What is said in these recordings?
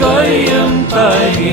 gayam tayo ni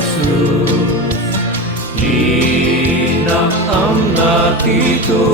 Jesus, linak ang natito.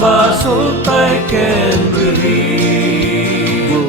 Basol tayo ken beribo,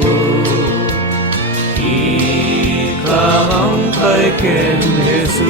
ikang tayo ken Jesus.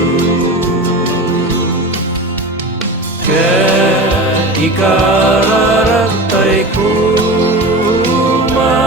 Ken ikararatay kuma,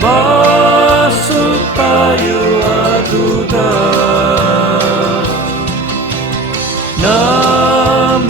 basol tayo aduda.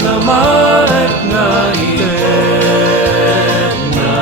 Namaet na ilet na,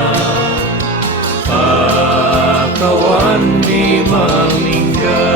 pakawan di mamingga.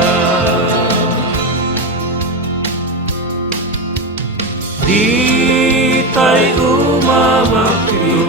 Di tayo umamakyo,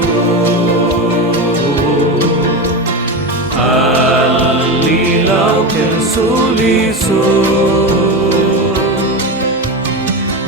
alilaw ken suliso.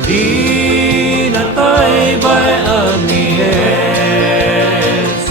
Di na tayo bayan ni Jesus,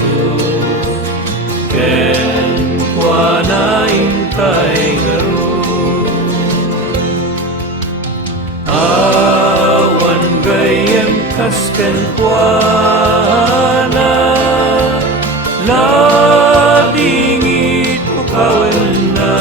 ken kwa na intay ngaron. Awan gayem kas ken kwa na, ladingit ukawen na.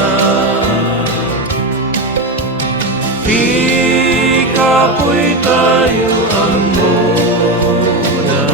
Kapoy tayo ang muna,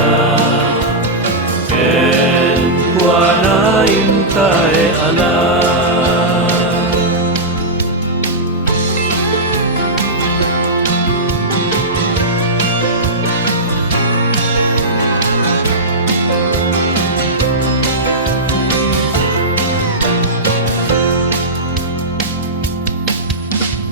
ken kwa na intay alam.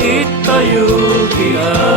Itayo tiada,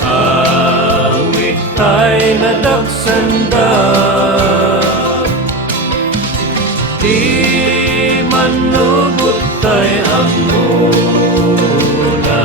awit tay nadagsanda. Di manubot tay ang muna,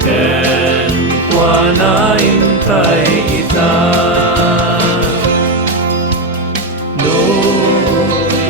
ken kwa na intay ita.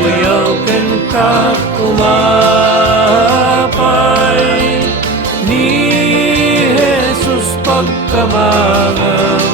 Kuyaw ken ka umapay ni Jesus pagkamangan,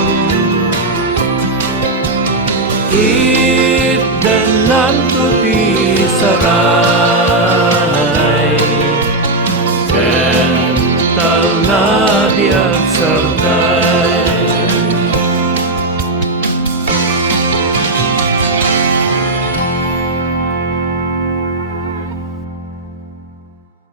itdanan to ti sarang.